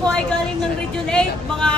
po ay galing ng Region 8, mga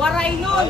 waray nun.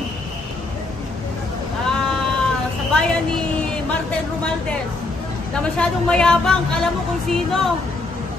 Sa bayan ni Martin Romualdez, na masyadong mayabang, kala mo kung sino.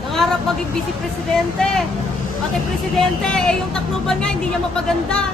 Nangarap maging vice-presidente. Pati presidente, yung Tacloban nga, hindi niya mapaganda.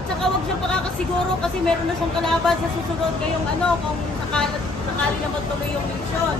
At saka huwag siyang pakakasiguro kasi meron na siyang kalaban sa susunod ngayong kung sakali na magtuloy yung eleksyon.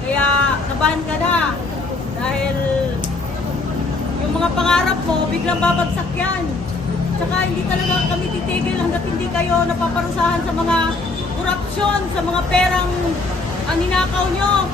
Kaya nabahan ka na. Dahil yung mga pangarap mo, biglang babagsak yan. Tsaka hindi talaga kami titigil hanggat hindi kayo napaparusahan sa mga korupsyon, sa mga perang ninakaw nyo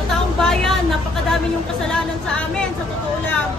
sa taong bayan. Napakadami yung kasalanan sa amin, sa totoo lang.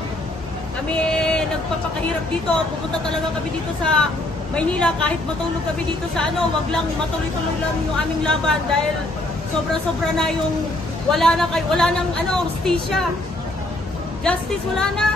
Kami nagpapakahirap dito, pupunta talaga kami dito sa Maynila kahit matulog kami dito sa wag lang matuloy-tuloy lang yung aming laban dahil sobra-sobra na yung wala nang hustisya. Justice wala na.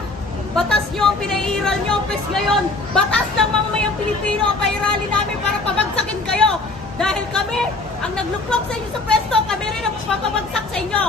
Batas nyo, pinairal nyo, pes ngayon. Batas ng mamamayang Pilipino, pairali namin para pabagsakin kayo. Dahil kami, ang nagluklok sa inyo sa pwesto, kami rin ang papabagsak sa inyo.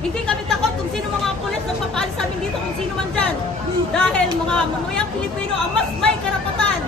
Hindi kami takot kung sino mga pulis na papaalis sa amin dito, kung sino man dyan. Dahil mga mamamayang Pilipino ang mas may karapatan.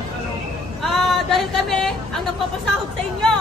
Dahil kami ang nagpapasahod sa inyo.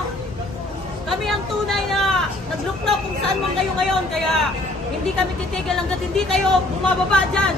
Kami ang tunay na nagluklok kung saan man kayo ngayon. Kaya hindi kami titigil hanggat hindi kayo bumababa dyan.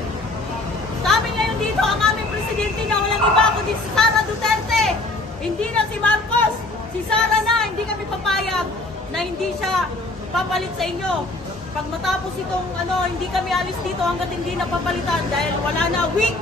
Sa amin ngayon dito, ang aming presidente na walang iba kundi si Sara Duterte. Hindi na si Marcos, si Sara na. Hindi kami papayag na hindi siya papalit sa inyo. Pag matapos itong hindi kami alis dito hanggat hindi napapalitan dahil wala na. Weak!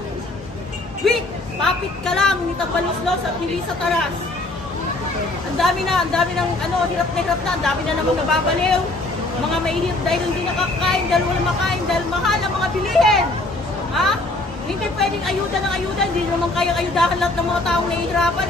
Papit ka lang ni Tabaluslos at ni Lisa Taras. Ang dami ng hirap na hirap na. Ang dami na namang nababaliw. Mga mahihirap dahil hindi nakakain, dahil wala makain, dahil mahal ang mga bilihin. Hindi pwedeng ayuda ng ayuda. Hindi naman kayang ayudahan lahat ng mga taong nahihirapan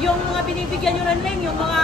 Yung mga binibigyan nyo rin yung mga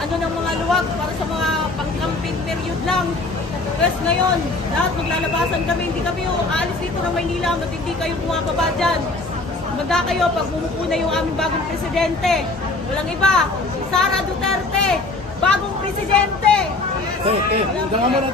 ng mga luwag para sa mga pang-campaign period lang. Tapos ngayon, lahat maglalabasan kami, hindi kami aalis dito ng Maynila hanggat hindi kayo bumababa dyan. Magda kayo pag bumupo na yung aming bagong presidente. Walang iba, si Sara Duterte, bagong presidente.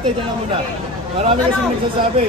Diyan muna. Marami kasi nagsasabi.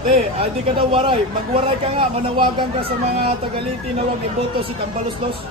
Hindi ka daw waray. Magwaray ka nga, manawagan ka sa mga tagaliti na huwag iboto si Tambaluslos.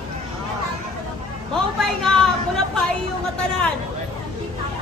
Maupay nga, mula pa yung atanan.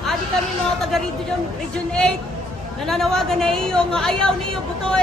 Adi kami mga taga-Region 8, nananawagan na iyo nga ayaw niyo buto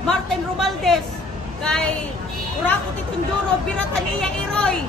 Martin Romualdez, kay Urako Titunduro, Biratania Iroy.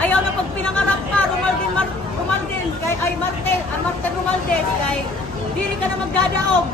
Ayaw na pag pinangarap ka, Romualdez, kay Martin Romualdez, kay dili ka na magdadaog.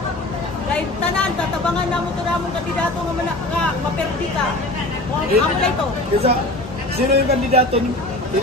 Kay tanan, tatabangan na mo ito namong kandidato nga maperdi ka. Amo na ito. Sino yung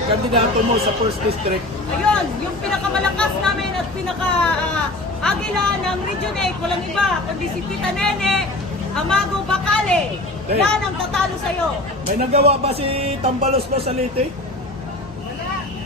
kandidato mo sa first district? Ayun, yung pinakamalakas namin at pinaka-agila ng Region 8, walang iba, kundi si Tita Nene Amago Bacale. Yan ang tatalo sa'yo. May nagawa ba si Tambaluslos sa Leyte?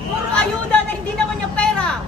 Puro ayuda na hindi naman niya pera.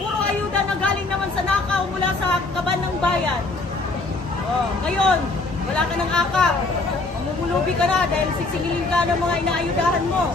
Puro ayuda na galing naman sa nakaw mula sa kaban ng bayan. Ngayon, wala ka ng akap. Mamumulubi ka na dahil sisingilin ka ng mga inaayudahan mo.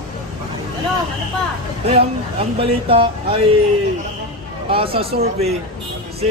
Ano pa? Ang balita ay sa survey, si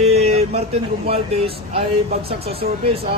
Martin Romualdez ay bagsak sa survey sa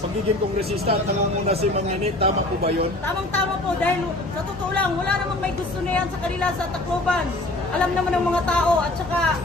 pagiging kongresista. Tanong muna si Ma'am Nene, tama po ba yun? Tamang-tama po dahil sa totoo lang, wala namang may gusto na yan sa kanila sa Tacloban. Alam naman ng mga tao at saka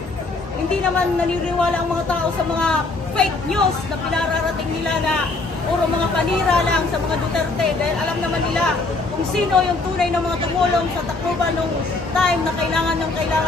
hindi naman naniniwala ang mga tao sa mga fake news na pinararating nila na puro mga panira lang sa mga Duterte dahil alam naman nila kung sino yung tunay na mga tumulong sa Tacloban nung time na kailangan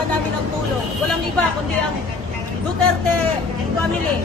namin ng tulong. Walang iba kundi ang Duterte family.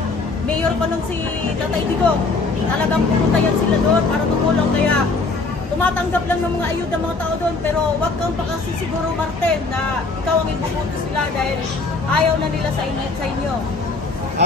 Mayor pa nung si Tatay Digong. Talagang pumunta yan sila doon para tumulong kaya tumatanggap lang ng mga ayuda mga tao doon pero wag kang pakasisiguro Martin na ikaw ang ibubuto sila dahil ayaw na nila sa inyo.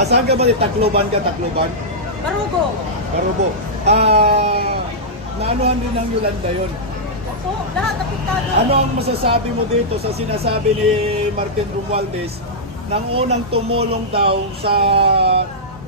Saan ka ba? Tacloban ka? Tacloban? Marugo. Karubo. Naanuhan din ng Yolanda yun. Opo, lahat apektado. Ano ang masasabi mo dito sa sinasabi ni Martin Romualdez nang unang tumulong daw sa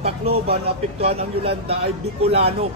Tacloban, apektuhan ng Yolanda ay Bicolano?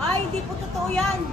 Ay, hindi po totoo yan.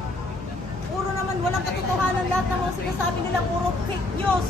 Puro naman, walang katotohanan lahat ng mga sinasabi nila, puro fake news.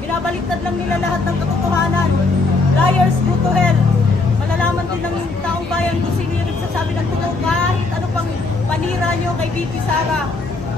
Binabaliktad lang nila lahat ng katotohanan. Liars go to hell. Malalaman din ng taong bayan kung sino yung nagsasabi ng totoo kahit tinitira nyo kay VP Sara.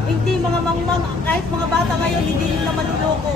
Hindi mga mangmang, kahit mga bata ngayon, hindi nyo naman niloko.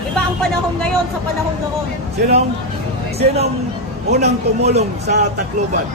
Iba ang panahon ngayon sa panahon noon. Sinong unang tumulong sa Tacloban?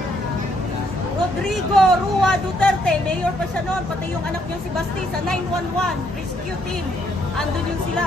Rodrigo Rua Duterte, mayor pa siya noon, pati yung anak niya si Basti sa 911 rescue team. Andun yung sila.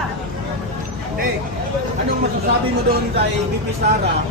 Anong masasabi mo doon kay VP Sara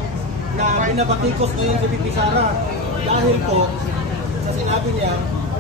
na binabatikos ngayon si VP Sara dahil po sa sinabi niya,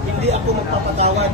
hindi ako magpapatawad.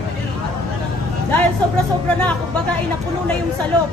Dahil sobra-sobra na, kumbaga ay napuno na yung salop.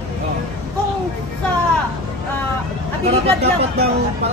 Kung sa abilidad lang,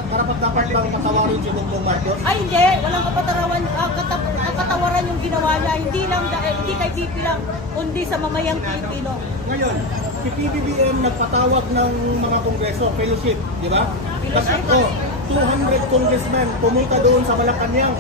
Karapat dapat bang patawarin si Bongbong Marcos? ay hindi, walang kapatawaran yung ginawa niya. Hindi lang dahil, hindi kay VP lang, kundi sa mamayang Pilipino. Ngayon, si PBBM nagpatawag ng mga kongreso, fellowship, di ba? Fellowship. Tapos 200 congressmen pumunta doon sa Malacanang.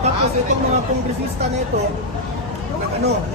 Tapos itong mga kongresista na ito,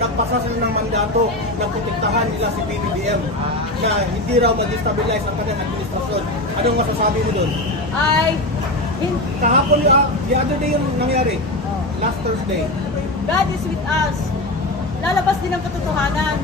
nagpasa sila ng mandato na protektahan nila si PBBM na hindi raw mag-destabilize ang kanyang administrasyon. Anong masasabi mo doon? Ay, Kahapon, the other day yung nangyari, last Thursday. God is with us. Lalabas din ang katotohanan.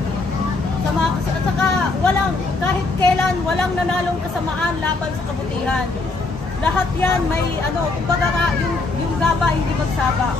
At saka kahit kailan, walang nanalong kasamaan laban sa kabutihan. Lahat yan may kumbaga nga, yung gaba hindi magsaba.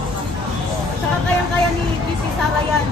At saka kayang-kaya ni VP Sara yan.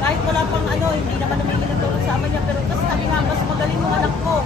Kahit wala pang hindi naman namingin ng tulong sa ama niya, pero kasi sabi nga, mas magaling yung anak ko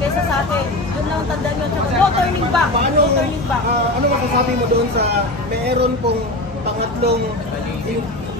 kaysa sa akin. Yun lang ang tandaan nyo. Tsaka, no turning back. No turning back. Ano masasabi mo doon sa meron pong pangatlong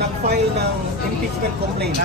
nag-file ng impeachment complaint?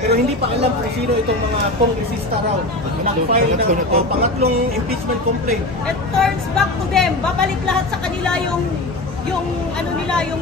Pero hindi pa alam kung sino itong mga kongresista raw. Nag-file ng pangatlong impeachment complaint. It turns back to them. Babalik lahat sa kanila yung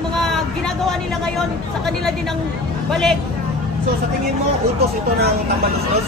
mga ginagawa nila ngayon, sa kanila din ang balik. So sa tingin mo, utos ito ng Tambaluslos?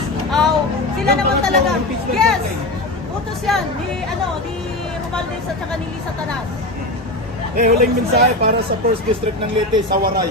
Sila Yung naman pangatlong talaga. impeachment Yes! complaint. Utos yan ni Romualdez at saka ni Lisa Tanas. Huling mensahe para sa 1st District ng Leyte sa Waray.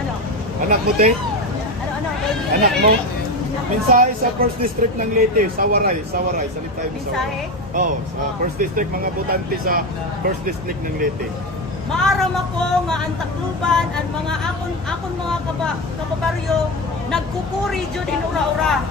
Ano? Anak mo, te? Ano? Anak mo? Mensahe sa 1st District ng Leyte sa Waray. Salita mo sa Mensahe? Waray. Oo, sa 1st District, mga botante sa 1st District ng Leyte. Maaram ako nga ang Tacloban at mga akon mga kababaryo nagkukuri jud in ura-ura.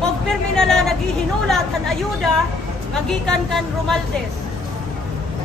Pag pirmi nala naghihinulat kan ayuda magikan kan Romualdez.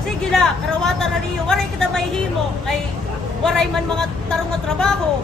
Sige na, karawatan na niyo. Waray kita may himo kay waray man mga tarong nga trabaho.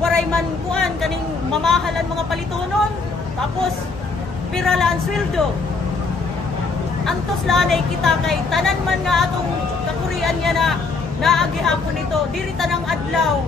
Waray man kuan kaning mamahalan mga palitonon. Tapos piralaan sweldo. Antos lanay kita kay tanan man nga atong kakurian niya na naagihapon nito. Diri tanang adlaw.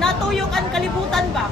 Natuyok ang kalibutan ba?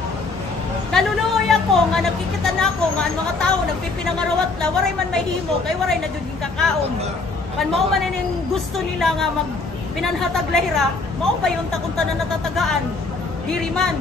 Naluluoy ako nga nakikita na ako nga ang mga tao nagpipinangarawat la waray man may himo kay waray na jud ging kakaon. Kan mao man ning gusto nila nga mag pinanhatag lahira, mao ba yung takuntan na natatagaan? Diri man.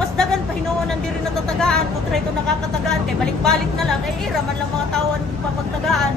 Mas dagan pa hinuon ang diri natatagaan kontra ito nakakatagaan kay balik-balik na lang kay ira man lang mga tao ang papagtagaan.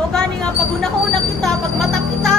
Mo gani nga pagunahon kita pag mata kita,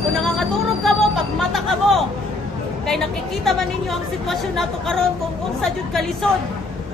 kung nangangaturog ka mo pag mata ka mo. Kay nakikita man ninyo ang sitwasyon nato karon kung unsa jud kalisod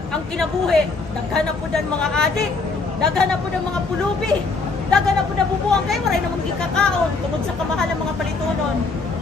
ang kinabuhi. Daghan na pud ang mga adik, daghan na pud ang mga pulubi, daghan na pud ang bubuang kay maray namang gikakaon tungod sa kamahalan mga palitonon.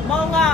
Mao nga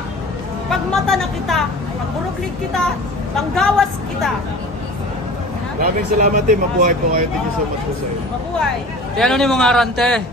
pagmata na kita, pagburuglig kita, panggawas kita. Maraming salamat, te. Mabuhay po kayo. Thank you so much po sa iyo. Mabuhay. Te, ano ni mong aran, te?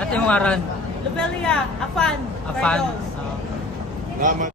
Ate mong aran? Lobelia, Afan. Afan. Carlos. Salamat.